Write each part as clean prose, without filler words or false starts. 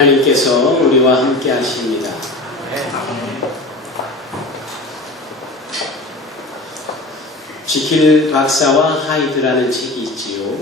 하나님께서 우리와 함께 하십니다. 지킬 박사와 하이드라는 책이 있지요.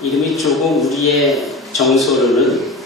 이름이 조금 우리의 정서로는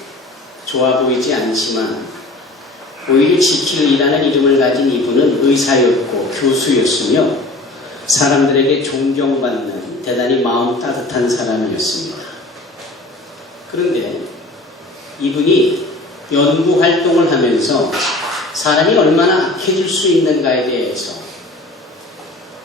좋아 보이지 않지만 오히려 지킬이라는 이름을 가진 이분은 의사였고 교수였으며 사람들에게 존경받는 대단히 마음 따뜻한 사람이었습니다. 그런데 이분이 연구 활동을 하면서 사람이 얼마나 악해질 수 있는가에 대해서,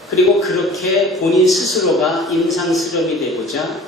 그리고 그렇게 본인 스스로가 임상실험이 되고자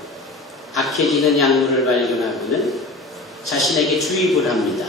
악해지는 약물을 발견하고는 자신에게 주입을 합니다.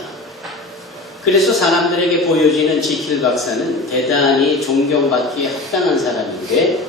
그래서 사람들에게 보여지는 지킬 박사는 대단히 존경받기에 합당한 사람인데,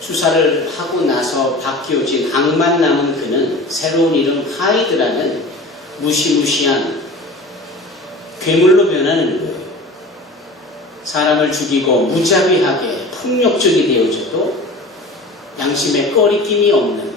주사를 하고 나서 바뀌어진 악만 남은 그는 새로운 이름 하이드라는 무시무시한 괴물로 변하는 거예요. 사람을 죽이고 무자비하게 폭력적이 되어져도 양심에 꺼리낌이 없는,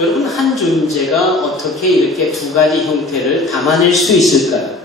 여러분, 한 존재가 어떻게 이렇게 두 가지 형태를 담아낼 수 있을까요?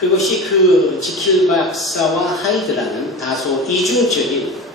그것이 그 지킬 박사와 하이드라는 다소 이중적인,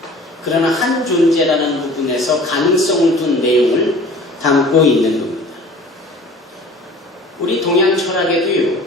그러나 한 존재라는 부분에서 가능성을 둔 내용을 담고 있는 겁니다. 우리 동양 철학에도요,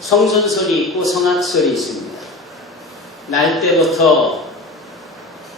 성선설이 있고 성악설이 있습니다. 날 때부터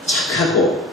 착하고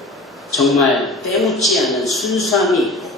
정말 때묻지 않은 순수함이 있고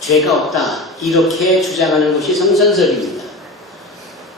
죄가 없다, 이렇게 주장하는 것이 성선설입니다.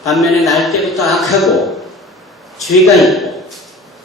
반면에 날 때부터 악하고 죄가 있고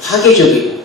파괴적이고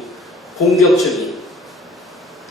공격적인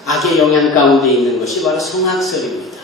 악의 영향 가운데 있는 것이 바로 성악설입니다.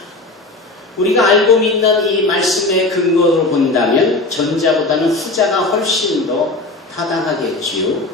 우리가 알고 믿는 이 말씀의 근거로 본다면 전자보다는 후자가 훨씬 더 타당하겠지요.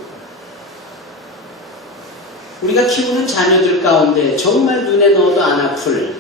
우리가 키우는 자녀들 가운데 정말 눈에 넣어도 안 아플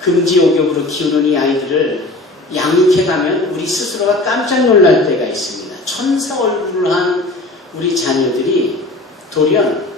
금지옥욕으로 키우는 이 아이들을 양육해가면 우리 스스로가 깜짝 놀랄 때가 있습니다. 천사 얼굴을 한 우리 자녀들이 돌연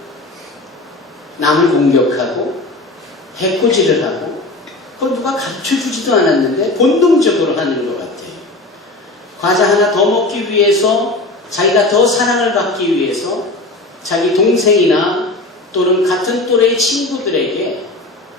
남을 공격하고 해코지를 하고, 그걸 누가 가르쳐주지도 않았는데 본능적으로 하는 것 같아요. 과자 하나 더 먹기 위해서, 자기가 더 사랑을 받기 위해서 자기 동생이나 또는 같은 또래의 친구들에게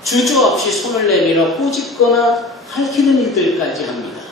주저없이 손을 내밀어 꼬집거나 핥히는 일들까지 합니다.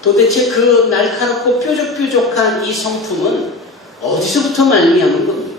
도대체 그 날카롭고 뾰족뾰족한 이 성품은 어디서부터 말미암은 겁니까?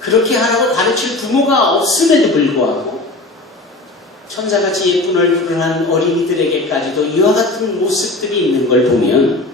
그렇게 하라고 가르칠 부모가 없음에도 불구하고 천사같이 예쁜 얼굴을 한 어린이들에게까지도 이와 같은 모습들이 있는 걸 보면,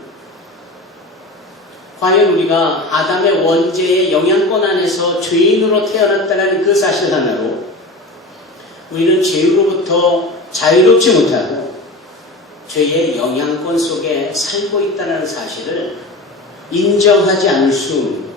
과연 우리가 아담의 원죄의 영향권 안에서 죄인으로 태어났다는 그 사실 하나로 우리는 죄로부터 자유롭지 못하고 죄의 영향권 속에 살고 있다는 사실을 인정하지 않을 수 없습니다.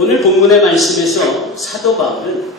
오늘 본문의 말씀에서 사도 바울은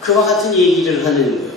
그와 같은 얘기를 하는 거예요.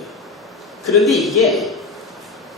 그런데 이게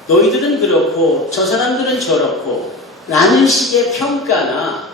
너희들은 그렇고 저 사람들은 저렇고 라는 식의 평가나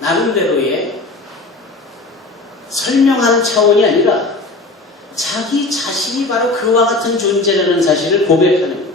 나름대로의 설명하는 차원이 아니라 자기 자신이 바로 그와 같은 존재라는 사실을 고백하는 거예요.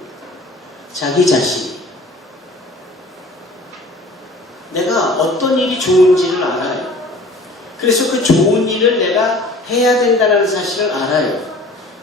자기 자신이. 내가 어떤 일이 좋은지를 알아요. 그래서 그 좋은 일을 내가 해야 된다는 사실을 알아요.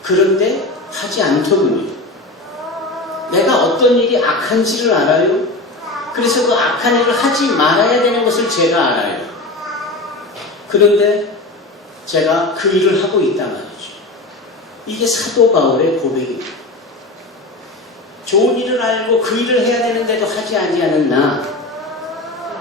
그런데 하지 않더군요. 내가 어떤 일이 악한지를 알아요. 그래서 그 악한 일을 하지 말아야 되는 것을 제가 알아요. 그런데 제가 그 일을 하고 있단 말이죠. 이게 사도 바울의 고백입니다. 좋은 일을 알고 그 일을 해야 되는데도 하지 않는 나,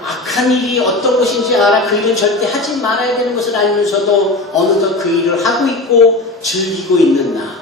악한 일이 어떤 것인지 알아 그 일은 절대 하지 말아야 되는 것을 알면서도 어느덧 그 일을 하고 있고 즐기고 있는 나,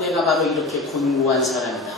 내가 바로 이렇게 곤고한 사람이다.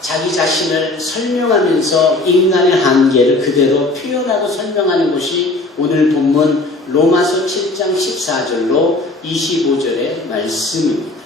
자기 자신을 설명하면서 인간의 한계를 그대로 표현하고 설명하는 것이 오늘 본문 로마서 7장 14절로 25절의 말씀입니다.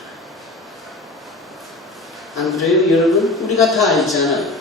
안 그래요, 여러분? 우리가 다 알잖아요.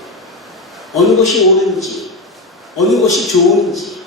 어느 것이 옳은지, 어느 것이 좋은지,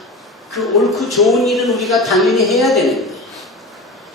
그 옳고 좋은 일은 우리가 당연히 해야 되는데,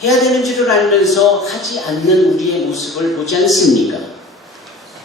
해야 되는 줄을 알면서 하지 않는 우리의 모습을 보지 않습니까?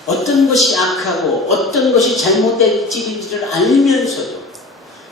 어떤 것이 악하고 어떤 것이 잘못된 일인지를 알면서도,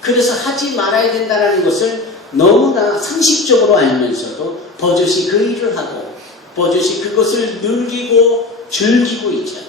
그래서 하지 말아야 된다는 것을 너무나 상식적으로 알면서도 버젓이 그 일을 하고 버젓이 그것을 늘리고 즐기고 있잖아요.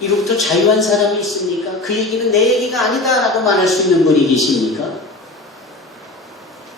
이로부터 자유한 사람이 있습니까? 그 얘기는 내 얘기가 아니다라고 말할 수 있는 분이 계십니까?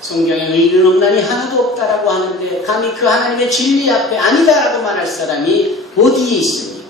성경에 의인은 없나니 하나도 없다라고 하는데 감히 그 하나님의 진리 앞에 아니다라고 말할 사람이 어디에 있습니까?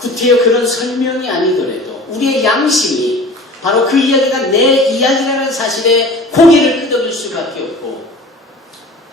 구태여 그런 설명이 아니더라도 우리의 양심이 바로 그 이야기가 내 이야기라는 사실에 고개를 끄덕일 수밖에 없고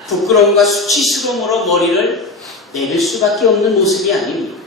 부끄러움과 수치스러움으로 머리를 내릴 수밖에 없는 모습이 아닙니다.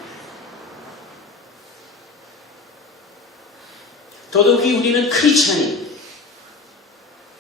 더더욱이 우리는 크리스찬인데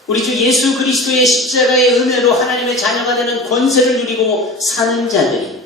우리 주 예수 그리스도의 십자가의 은혜로 하나님의 자녀가 되는 권세를 누리고 사는 자들인데,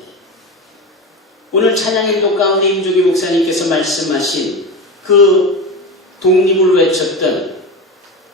오늘 찬양인도 가운데 임종기 목사님께서 말씀하신 그 독립을 외쳤던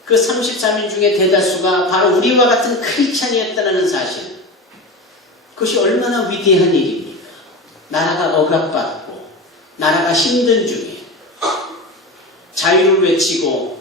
그 33인 중에 대다수가 바로 우리와 같은 크리스찬이었다는 사실, 그것이 얼마나 위대한 일입니까? 나라가 억압받고 나라가 힘든 중에 자유를 외치고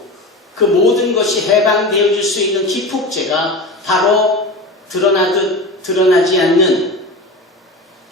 그 모든 것이 해방되어질 수 있는 기폭제가 바로 드러나듯 드러나지 않는,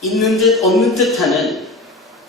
있는 듯 없는 듯 하는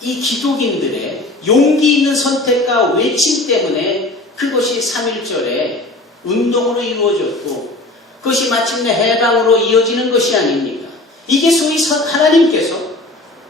이 기독인들의 용기 있는 선택과 외침 때문에 그것이 3.1절에 운동으로 이루어졌고 그것이 마침내 해방으로 이어지는 것이 아닙니까? 이게 소위 하나님께서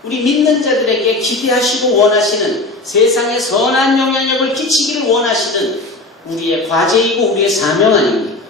우리 믿는 자들에게 기대하시고 원하시는, 세상에 선한 영향력을 끼치기를 원하시는 우리의 과제이고 우리의 사명 아닙니까?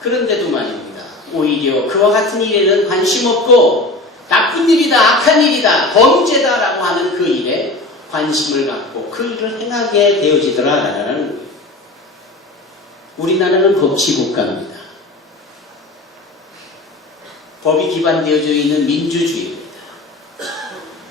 그런데도 말입니다. 오히려 그와 같은 일에는 관심 없고 나쁜 일이다, 악한 일이다, 범죄다라고 하는 그 일에 관심을 갖고 그 일을 행하게 되어지더라라는 거예요. 우리나라는 법치국가입니다. 법이 기반되어져 있는 민주주의입니다.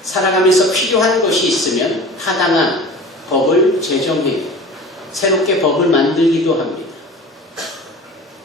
살아가면서 필요한 것이 있으면 타당한 법을 제정해요. 새롭게 법을 만들기도 합니다.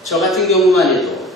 저 같은 경우만 해도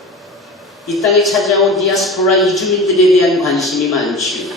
이 땅에 찾아온 디아스포라 이주민들에 대한 관심이 많지요.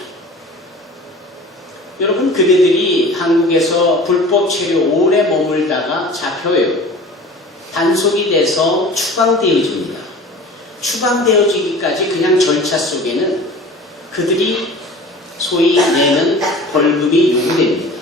여러분, 그대들이 한국에서 불법 체류 오래 머물다가 잡혀요. 단속이 돼서 추방되어집니다. 추방되어지기까지 그냥 절차 속에는 그들이 소위 내는 벌금이 요구됩니다.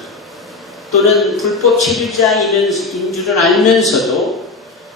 또는 불법 체류자인 줄을 알면서도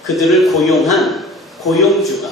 그들을 고용한 고용주가,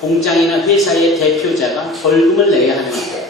공장이나 회사의 대표자가 벌금을 내야 합니다.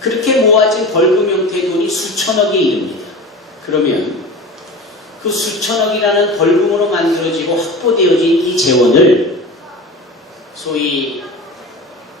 그렇게 모아진 벌금 형태의 돈이 수천억에 이릅니다. 그러면 그 수천억이라는 벌금으로 만들어지고 확보되어진 이 재원을 소위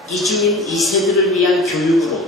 이주민 2세들을 위한 교육으로,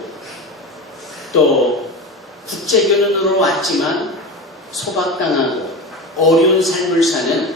또 국제교련으로 왔지만 소박당하고 어려운 삶을 사는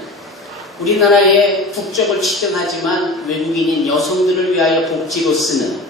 우리나라의 국적을 취득하지만 외국인인 여성들을 위하여 복지로 쓰는,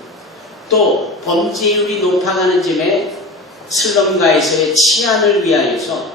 또 범죄율이 높아가는 점에 슬럼가에서의 치안을 위하여서,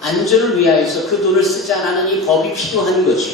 안전을 위하여서 그 돈을 쓰자라는 이 법이 필요한 거죠.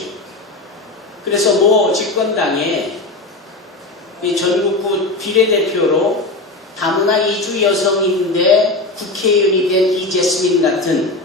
그래서 뭐 집권당의 이 전국구 비례대표로 다문화 이주 여성인데 국회의원이 된 이재스민 같은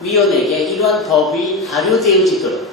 위원에게 이러한 법이 발효되어지도록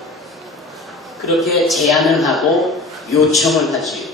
그렇게 제안을 하고 요청을 하지요.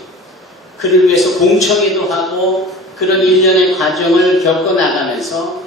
그를 위해서 공청회도 하고 그런 일련의 과정을 겪어나가면서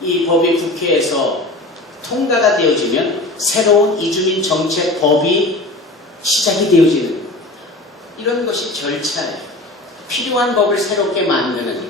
이 법이 국회에서 통과가 되어지면 새로운 이주민 정책 법이 시작이 되어지는 겁니다. 이런 것이 절차예요. 필요한 법을 새롭게 만드는 것.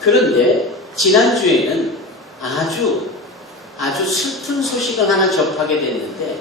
그런데 지난주에는 아주 슬픈 소식을 하나 접하게 됐는데,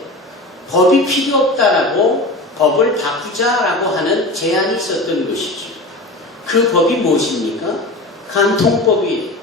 법이 필요 없다라고 법을 바꾸자라고 하는 제안이 있었던 것이죠. 그 법이 무엇입니까? 간통법이에요.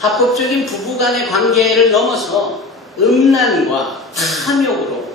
합법적인 부부간의 관계를 넘어서 음란과 탐욕으로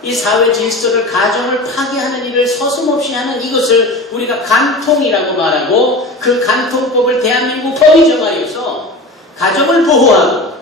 이 사회 질서를, 가정을 파괴하는 일을 서슴없이 하는 이것을 우리가 간통이라고 말하고, 그 간통법을 대한민국 법이 정하여서 가정을 보호하고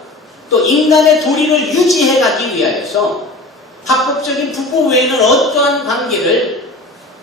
또 인간의 도리를 유지해가기 위하여서 합법적인 부부 외에는 어떠한 관계를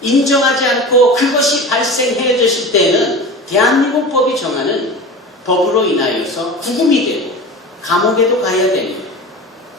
인정하지 않고 그것이 발생해졌을 때는 대한민국 법이 정하는 법으로 인하여서 구금이 되고 감옥에도 가야 되는,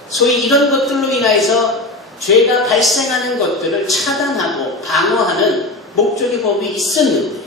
소위 이런 것들로 인하여서 죄가 발생하는 것들을 차단하고 방어하는 목적의 법이 있었는데,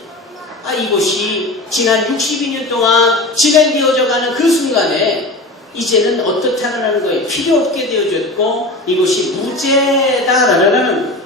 이것이 지난 62년 동안 진행되어져 가는 그 순간에 이제는 어떻다라는 거에 필요 없게 되어졌고, 이것이 무죄다라는,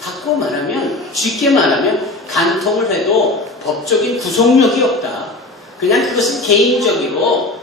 바꿔 말하면, 쉽게 말하면 간통을 해도 법적인 구속력이 없다. 그냥 그것은 개인적으로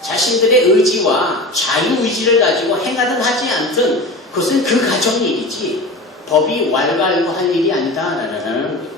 자신들의 의지와 자유의지를 가지고 행하든 하지 않든 그것은 그 가정 일이지 법이 왈가왈부할 일이 아니다라는 거예요.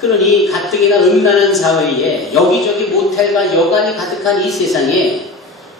그러니 가뜩이나 음란한 사회에 여기저기 모텔과 여관이 가득한 이 세상에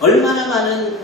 얼마나 많은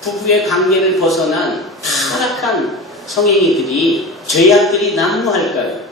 부부의 관계를 벗어난 타락한 성행위들이, 죄악들이 난무할까요?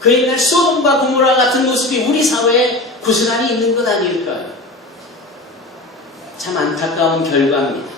그 옛날 소돔과 고모라 같은 모습이 우리 사회에 고스란히 있는 것 아닐까요? 참 안타까운 결과입니다.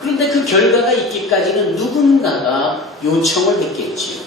그런데 그 결과가 있기까지는 누군가가 요청을 했겠지요.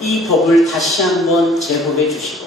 이 법을 다시 한번 제법해 주시고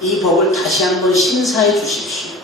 이 법을 다시 한번 심사해 주십시오.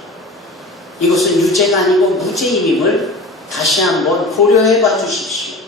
이것은 유죄가 아니고 무죄임임을 다시 한번 고려해 봐 주십시오.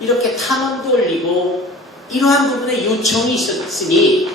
이렇게 탄원도 올리고 이러한 부분에 요청이 있었으니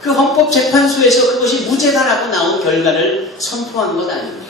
그 헌법재판소에서 그것이 무죄다라고 나온 결과를 선포한 것 아닙니까?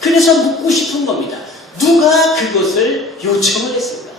그래서 묻고 싶은 겁니다. 누가 그것을 요청을 했을까?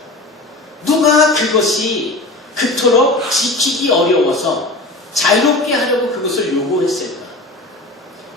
누가 그것이 그토록 지키기 어려워서 자유롭게 하려고 그것을 요구했을까?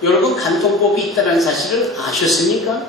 여러분, 간통법이 있다는 사실을 아셨습니까?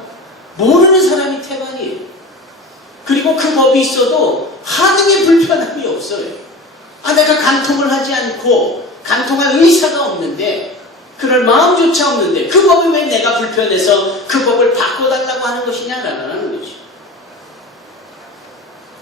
모르는 사람이 태반이에요. 그리고 그 법이 있어도 하등의 불편함이 없어요. 내가 간통을 하지 않고 간통할 의사가 없는데, 그럴 마음조차 없는데 그 법이 왜 내가 불편해서 그 법을 바꿔달라고 하는 것이냐라는 거죠.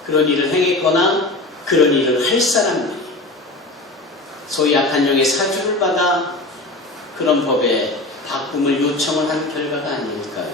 그런 일을 행했거나 그런 일을 할 사람들이 소위 약한 영의 사주를 받아 그런 법의 바꿈을 요청을 한 결과가 아닐까요?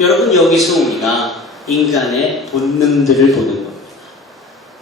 여러분, 여기서 우리가 인간의 본능들을 보는 겁니다.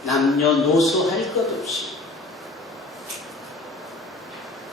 남녀노소 할 것 없이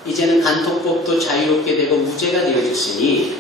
이제는 간통법도 자유롭게 되고 무죄가 되어졌으니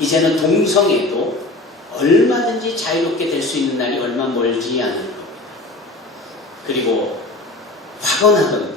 이제는 동성애도 얼마든지 자유롭게 될 수 있는 날이 얼마 멀지 않은 겁니다. 그리고 확언하건대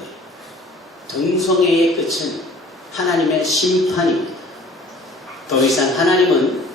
동성애의 끝은 하나님의 심판입니다. 더 이상 하나님은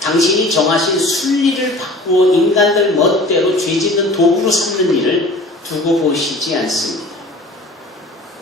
당신이 정하신 순리를 바꾸어 인간들 멋대로 죄짓는 도구로 삼는 일을 두고 보시지 않습니다.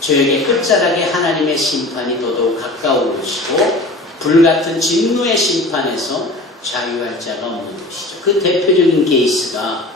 죄악의 끝자락에 하나님의 심판이 더더욱 가까운 것이고 불같은 진노의 심판에서 자유할 자가 없는 것이죠. 그 대표적인 케이스가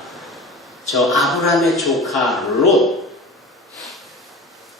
저 아브라함의 조카 롯,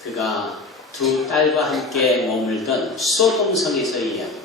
그가 두 딸과 함께 머물던 소돔성에서 이야기합니다.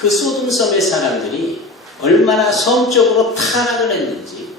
그 소돔섬의 사람들이 얼마나 성적으로 타락을 했는지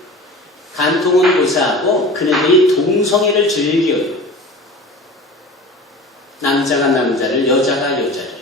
간통은 고사하고 그네들이 동성애를 즐겨요. 남자가 남자를, 여자가 여자를.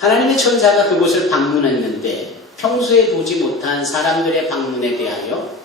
하나님의 천사가 그곳을 방문했는데 평소에 보지 못한 사람들의 방문에 대하여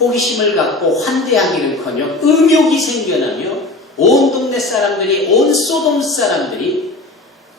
호기심을 갖고 환대하기는커녕 음욕이 생겨나며 온 동네 사람들이, 온 소돔 사람들이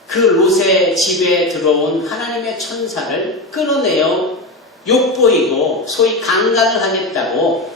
그 롯의 집에 들어온 하나님의 천사를 끌어내어 욕보이고 소위 강간을 하겠다고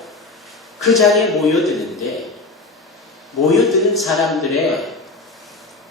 그 자리에 모여드는데, 모여드는 사람들의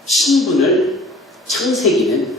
신분을 창세기는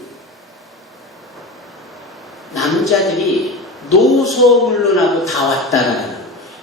남자들이 노소물론하고 다 왔다라는 거예요.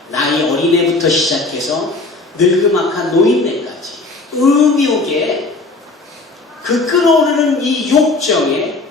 나이 어린애부터 시작해서 늙음악한 노인네까지 음욕에 그 끌어오르는 이 욕정에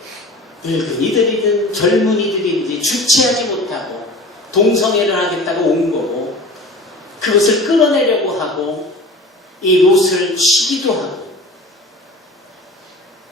늙은이들이든 젊은이들이든 주체하지 못하고 동성애를 하겠다고 온 거고, 그것을 끌어내려고 하고 이 롯을 치기도 하고,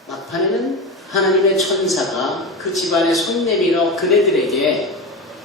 막판에는 하나님의 천사가 그 집안에 손 내밀어 그네들에게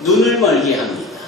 눈을 멀게 합니다.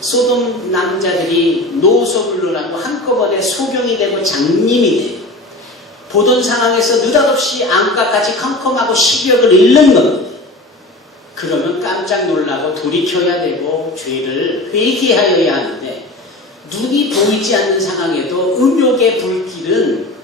소돔 남자들이 노소불로라고 한꺼번에 소경이 되고 장님이 돼 보던 상황에서 느닷없이 안팎까지 컴컴하고 시력을 잃는 겁니다. 그러면 깜짝 놀라고 돌이켜야 되고 죄를 회개하여야 하는데 눈이 보이지 않는 상황에도 음욕의 불길은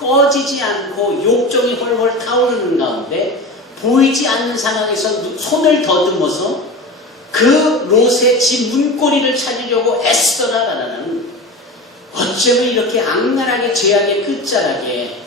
꺼지지 않고 욕정이 헐헐 타오르는 가운데 보이지 않는 상황에서 손을 더듬어서 그 롯의 집 문고리를 찾으려고 애쓰더라라는, 어쩌면 이렇게 악랄하게 죄악의 끝자락에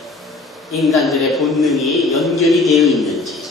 인간들의 본능이 연결이 되어 있는지,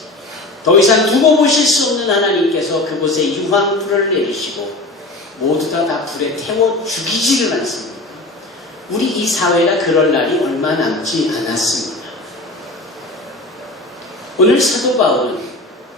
더 이상 두고 보실 수 없는 하나님께서 그곳에 유황불을 내리시고 모두 다 불에 태워 죽이지를 않습니다. 우리 이 사회가 그럴 날이 얼마 남지 않았습니다. 오늘 사도 바울은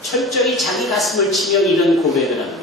철저히 자기 가슴을 치며 이런 고백을 합니다.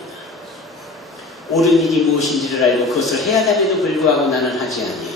옳은 일이 무엇인지를 알고 그것을 해야 함에도 불구하고 나는 하지 아니하여,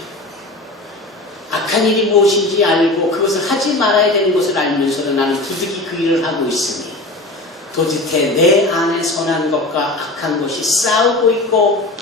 악한 일이 무엇인지 알고 그것을 하지 말아야 되는 것을 알면서도 나는 부득이 그 일을 하고 있으니 도지태 내 안에 선한 것과 악한 것이 싸우고 있고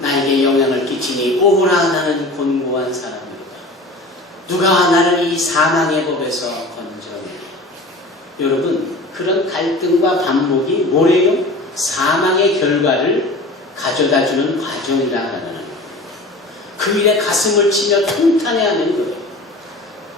나에게 영향을 끼치니 오호라 나는 곤고한 사람이다. 누가 나를 이 사망의 법에서 건져내리. 여러분, 그런 갈등과 반목이 뭐래요? 사망의 결과를 가져다주는 과정이라는, 그 일에 가슴을 치며 통탄해하는 거예요.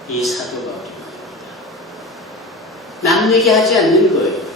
이 사도 바울입니다. 남 얘기하지 않는 거예요.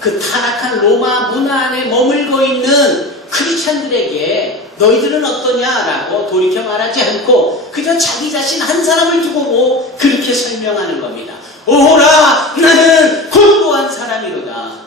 그 타락한 로마 문화 안에 머물고 있는 크리스찬들에게 너희들은 어떠냐라고 돌이켜 말하지 않고 그저 자기 자신 한 사람을 두고 뭐 그렇게 설명하는 겁니다. 오호라 나는 곤고한 사람이로다.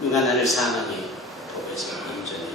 누가 나를 사망의 법에서 건져내리.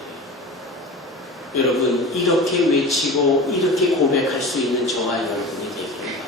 여러분, 이렇게 외치고 이렇게 고백할 수 있는 저와 여러분이 되기를 바랍니다.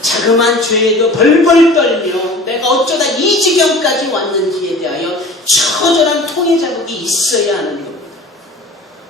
자그마한 죄에도 벌벌 떨며 내가 어쩌다 이 지경까지 왔는지에 대하여 처절한 통해 자국이 있어야 하는 겁니다.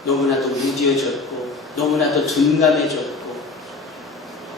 너무나도 무뎌졌고 너무나도 둔감해졌고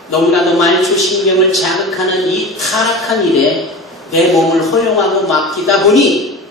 너무나도 말초신경을 자극하는 이 타락한 일에 내 몸을 허용하고 맡기다 보니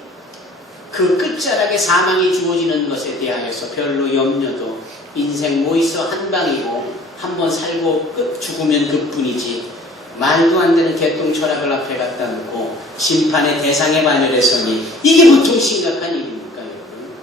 그 끝자락에 사망이 주어지는 것에 대하여서 별로 염려도, 인생 뭐 있어 한방이고 한번 살고 죽으면 그뿐이지, 말도 안 되는 개똥 철학을 앞에 갖다 놓고 심판의 대상에 반열해서니 이게 보통 심각한 일입니까, 여러분?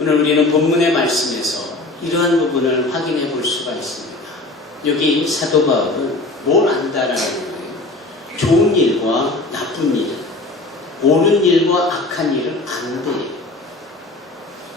오늘 우리는 본문의 말씀에서 이러한 부분을 확인해 볼 수가 있습니다. 여기 사도 바울은 뭘 안다라는 거예요? 좋은 일과 나쁜 일, 옳은 일과 악한 일을 안대요.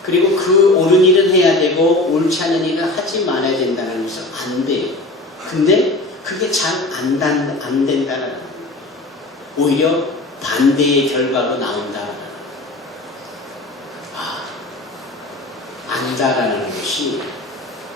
그리고 그 옳은 일은 해야 되고 옳지 않은 일은 하지 말아야 된다는 것을 안대요. 근데 그게 잘 안 된다라는 거예요. 오히려 반대의 결과로 나온다라는 거예요. 안다라는 것이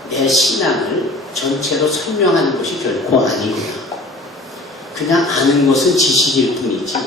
내 신앙을 전체로 설명하는 것이 결코 아니구나. 그냥 아는 것은 지식일 뿐이지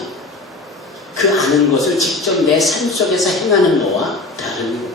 그 아는 것을 직접 내 삶 속에서 행하는 거와 다른 거예요.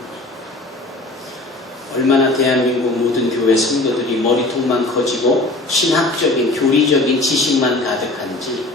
얼마나 대한민국 모든 교회 성도들이 머리통만 커지고 신학적인 교리적인 지식만 가득한지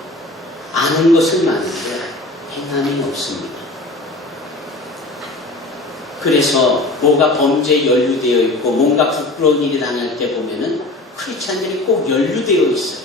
아는 것은 많은데 행함이 없습니다. 그래서 뭐가 범죄에 연루되어 있고 뭔가 부끄러운 일이 당할 때 보면은 크리스찬들이 꼭 연루되어 있어요.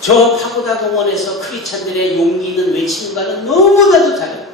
저 파고다 공원에서 크리스찬들의 용기 있는 외침과는 너무나도 다른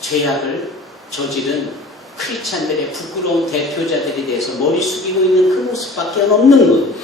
죄악을 저지른 크리스찬들의 부끄러운 대표자들에 대해서 머리 숙이고 있는 그 모습밖에 없는 것.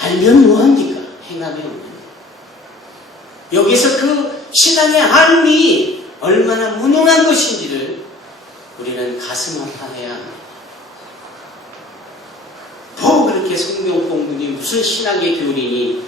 알면 뭐합니까? 행함이 없는 것. 여기서 그 신앙의 삶이 얼마나 무능한 것인지를 우리는 가슴 아파해야 합니다. 뭐 그렇게 성경 공부니 무슨 신학의 교리니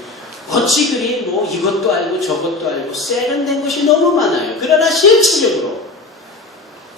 어찌 그리 뭐 이것도 알고 저것도 알고 세련된 것이 너무 많아요. 그러나 실질적으로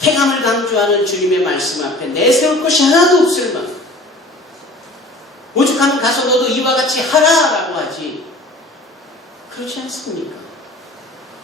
행함을 강조하는 주님의 말씀 앞에 내세울 것이 하나도 없을 만큼 오죽하면 가서 너도 이와 같이 하라라고 하지 그렇지 않습니까?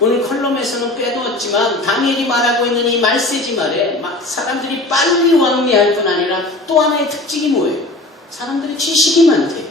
오늘 컬럼에서는 빼두었지만 다니엘이 말하고 있는 이 말세지 말에 막 사람들이 빨리 왕래할 뿐 아니라 또 하나의 특징이 뭐예요? 사람들이 지식이 많대요.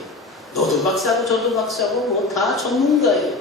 너도 박사고 저도 박사고 뭐 다 전문가예요.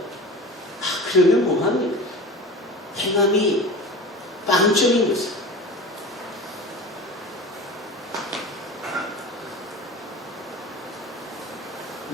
그러면 뭐합니까? 행함이 빵점인 거죠.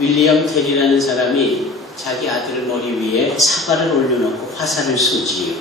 윌리엄 테리라는 사람이 자기 아들 머리 위에 사과를 올려놓고 화살을 쏘지요.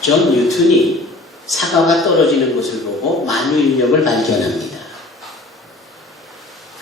존 뉴턴이 사과가 떨어지는 것을 보고 만유인력을 발견합니다.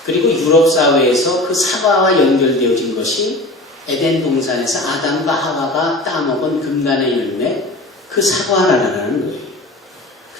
그리고 유럽 사회에서 그 사과와 연결되어진 것이 에덴 동산에서 아담과 하와가 따먹은 금간의 열매, 그 사과라는 거예요.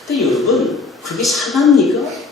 근데 여러분, 그게 사과입니까?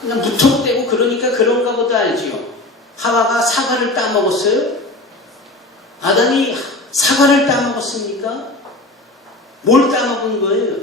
그냥 무턱대고 그러니까 그런가 보다 알지요. 하와가 사과를 따먹었어요? 아담이 사과를 따먹었습니까? 뭘 따먹은 거예요?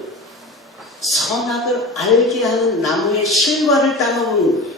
선악을 알게 하는 나무의 실과를 따먹은 거예요.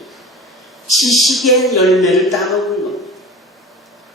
지식의 열매를 따먹은 겁니다.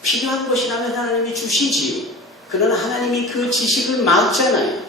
필요한 것이라면 하나님이 주시지요. 그러나 하나님이 그 지식을 막잖아요.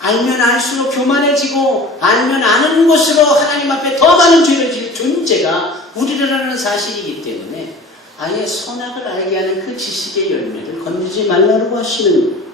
알면 알수록 교만해지고 알면 아는 것으로 하나님 앞에 더 많은 죄를 지을 존재가 우리라는 사실이기 때문에 아예 선악을 알게 하는 그 지식의 열매를 건드리지 말라고 하시는 거예요.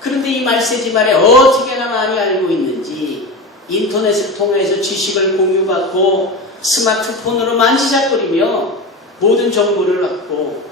그런데 이 말세지 말에 어떻게나 많이 알고 있는지 인터넷을 통해서 지식을 공유받고 스마트폰으로 만지작거리며 모든 정보를 받고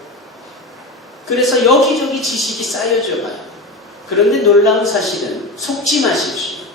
그래서 여기저기 지식이 쌓여져 가요. 그런데 놀라운 사실은 속지 마십시오.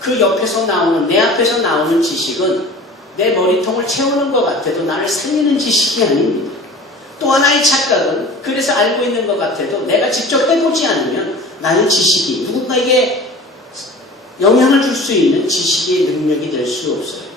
그 옆에서 나오는, 내 앞에서 나오는 지식은 내 머리통을 채우는 것 같아도 나를 살리는 지식이 아닙니다. 또 하나의 착각은 그래서 알고 있는 것 같아도 내가 직접 해보지 않으면 나의 지식이 누군가에게 영향을 줄 수 있는 지식의 능력이 될 수 없어요.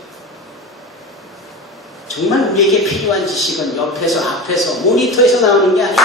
정말 우리에게 필요한 지식은 옆에서, 앞에서, 모니터에서 나오는 게 아니고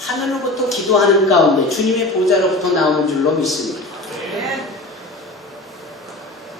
하늘로부터 기도하는 가운데 주님의 보좌로부터 나오는 줄로 믿습니다.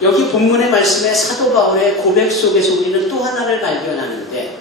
여기 본문의 말씀에 사도 바울의 고백 속에서 우리는 또 하나를 발견하는데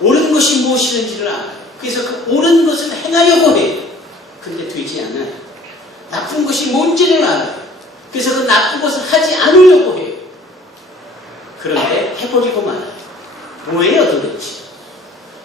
옳은 것이 무엇이든지를 알아요. 그래서 그 옳은 것을 행하려고 해요. 근데 되지 않아요. 나쁜 것이 뭔지를 알아요. 그래서 그 나쁜 것을 하지 않으려고 해요. 그런데 해버리고 말아요. 뭐예요 도대체?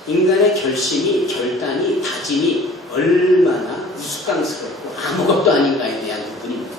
인간의 결심이, 결단이, 다짐이 얼마나 우스꽝스럽고 아무것도 아닌가에 대한 부분입니다.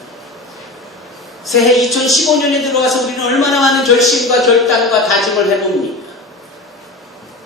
새해 2015년에 들어가서 우리는 얼마나 많은 결심과 결단과 다짐을 해봅니까?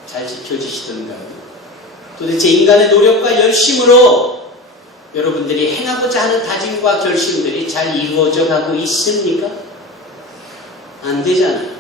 잘 지켜지시던가요? 도대체 인간의 노력과 열심으로 여러분들이 행하고자 하는 다짐과 결심들이 잘 이루어져 가고 있습니까? 안 되잖아요.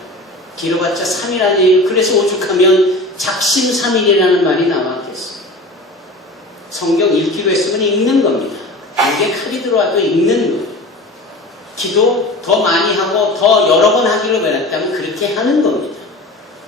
길어봤자 3일 아니에요. 그래서 오죽하면 작심삼일이라는 말이 나왔겠어요. 성경 읽기로 했으면 읽는 겁니다. 목에 칼이 들어와도 읽는 거예요. 기도 더 많이 하고 더 여러 번 하기로 변했다면 그렇게 하는 겁니다.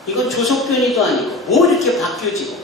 이건 조속변이도 아니고 뭐 이렇게 바뀌어지고.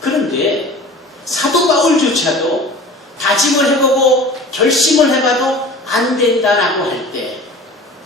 그런데 사도 바울조차도 다짐을 해보고 결심을 해봐도 안 된다라고 할 때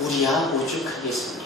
우리야 오죽하겠습니까?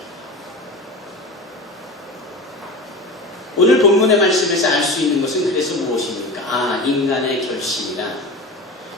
오늘 본문의 말씀에서 알 수 있는 것은 그래서 무엇입니까? 아, 인간의 결심이란,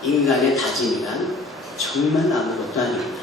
인간의 다짐이란 정말 아무것도 아닙니다.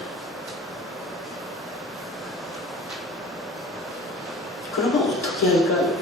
그러면 어떻게 할까요?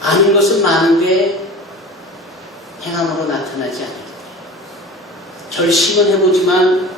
아는 것은 많은데 행함으로 나타나지 않을 때, 결심은 해보지만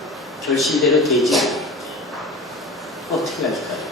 결심대로 되지 않을 때 어떻게 할까요?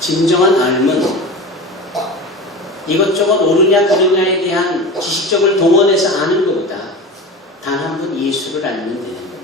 진정한 삶은 이것저것 옳으냐 그르냐에 대한 지식적을 동원해서 아는 것보다 단 한 번 예수를 알면 되는 겁니다.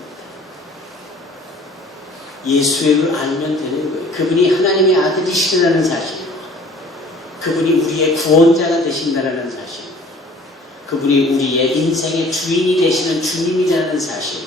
예수를 알면 되는 거예요. 그분이 하나님의 아들이시라는 사실, 그분이 우리의 구원자가 되신다는 사실, 그분이 우리의 인생의 주인이 되시는 주님이라는 사실,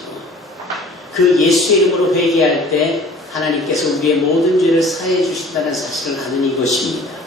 그 예수의 이름으로 회개할 때 하나님께서 우리의 모든 죄를 사해 주신다는 사실을 아는 이것입니다.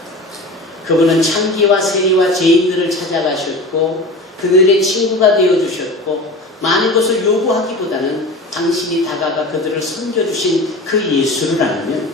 그분은 창기와 세리와 죄인들을 찾아가셨고 그들의 친구가 되어주셨고 많은 것을 요구하기보다는 당신이 다가가 그들을 섬겨주신 그 예수를 알면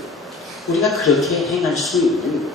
우리가 그렇게 행할 수 있는 거예요.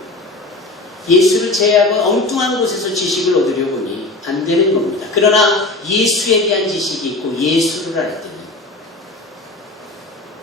예수를 제외하고 엉뚱한 곳에서 지식을 얻으려 보니 안 되는 겁니다. 그러나 예수에 대한 지식이 있고 예수를 알 때는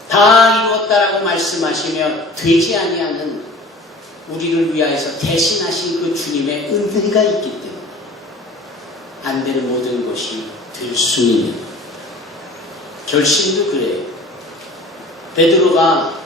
다 이루었다라고 말씀하시며 되지 아니하는 우리를 위하여서 대신하신 그 주님의 은혜가 있기 때문에 안 되는 모든 것이 될 수 있는, 결심도 그래요. 베드로가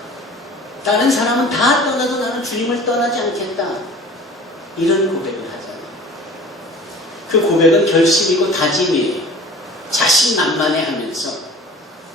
다른 사람은 다 떠나도 나는 주님을 떠나지 않겠다, 이런 고백을 하잖아요. 그 고백은 결심이고 다짐이에요. 자신만만해하면서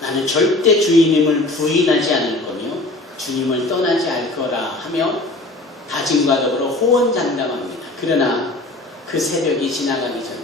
나는 절대 주님을 부인하지 않을 거며 주님을 떠나지 않을 거라 하며 다짐과 더불어 호언장담합니다. 그러나 그 새벽이 지나가기 전에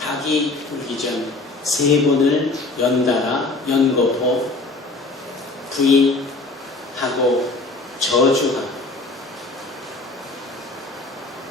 닭이 울기 전 3번을 연달아 연거푸 부인하고 저주하고,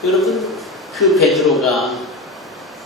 여러분, 그 베드로가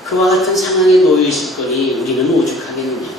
그와 같은 상황에 놓여 있을 거니 우리는 오죽하겠느냐.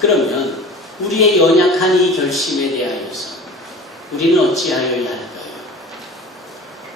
그러면 우리의 연약한 이 결심에 대하여서 우리는 어찌하여야 할까요?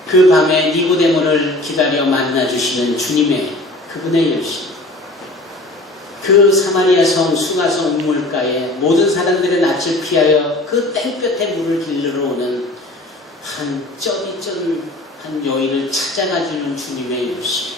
그 밤에 니고데모를 기다려 만나주시는 주님의 그분의 열심, 그 사마리아 성 수가성 우물가에 모든 사람들의 낯을 피하여 그 땡볕에 물을 길르러 오는 한 한 여인을 찾아가주는 주님의 열심,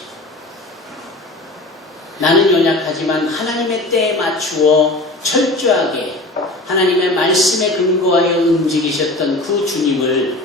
나는 연약하지만 하나님의 때에 맞추어 철저하게 하나님의 말씀에 근거하여 움직이셨던 그 주님을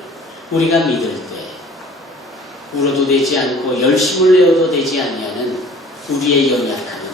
우리가 믿을 때 울어도 되지 않고 열심을 내어도 되지 않냐는 우리의 연약함은,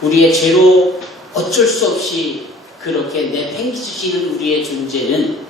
우리의 죄로 어쩔 수 없이 그렇게 내팽개치는 우리의 존재는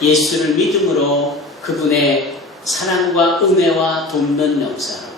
예수를 믿음으로 그분의 사랑과 은혜와 돕는 역사로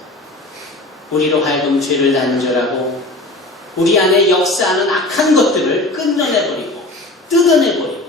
우리로 하여금 죄를 단절하고 우리 안에 역사하는 악한 것들을 끊어내버리고 뜯어내버리고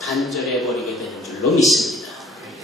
단절해버리게 되는 줄로 믿습니다.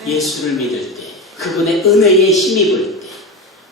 예수를 믿을 때, 그분의 은혜에 힘입을 때,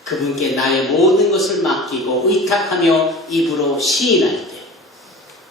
그분께 나의 모든 것을 맡기고 의탁하며 입으로 시인할 때,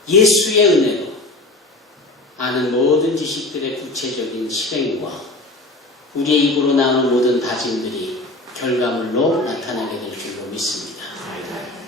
예수의 은혜로 아는 모든 지식들의 구체적인 실행과 우리의 입으로 나오는 모든 다짐들이 결과물로 나타나게 될 줄로 믿습니다.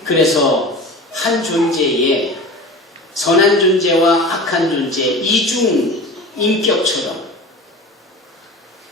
그래서 한 존재에 선한 존재와 악한 존재, 이중 인격처럼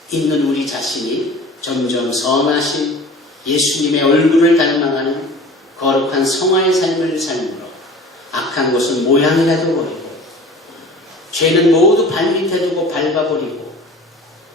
있는 우리 자신이 점점 선하신 예수님의 얼굴을 닮아가는 거룩한 성화의 삶을 삶으로 악한 것은 모양이라도 버리고 죄는 모두 발밑에 두고 밟아버리고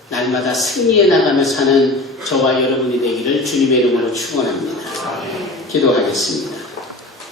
날마다 승리해 나가며 사는 저와 여러분이 되기를 주님의 이름으로 축원합니다. 기도하겠습니다.